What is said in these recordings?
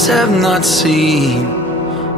eyes have not seen,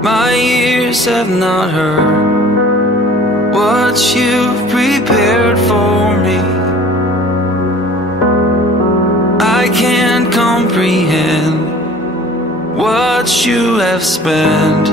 my ears have not heard what you've prepared for me. I can't comprehend what you have spent.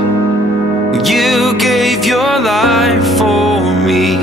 You gave your life for me.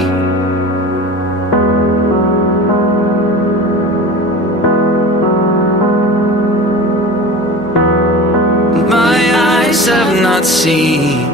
My eyes have not seen,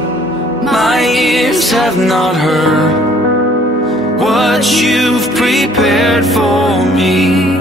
my ears have not heard what you've prepared for me.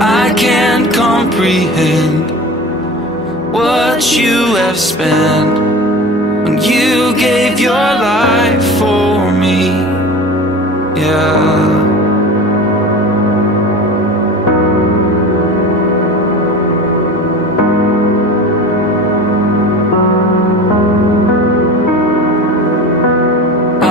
I can't comprehend what you have spent when you gave your life for me. Yeah.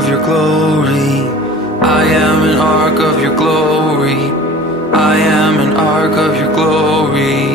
Of your glory, I am an ark of your glory, I am an ark of your glory.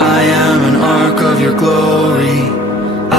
I am an ark of your glory,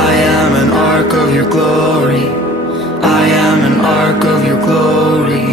I am an ark of your glory, I am an ark of your glory.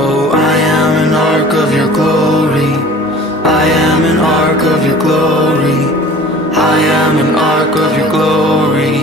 Oh, I am an ark of your glory, I am an ark of your glory, I am an ark of your glory.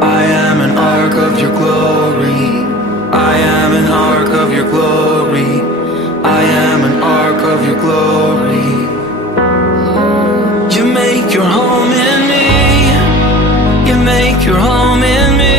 I am an ark of your glory, I am an ark of your glory, I am an ark of your glory. You make your home in me, you make your home in me,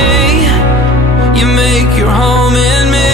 you make your home in me.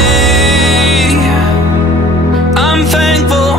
I'm thankful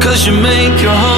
'cause you make your home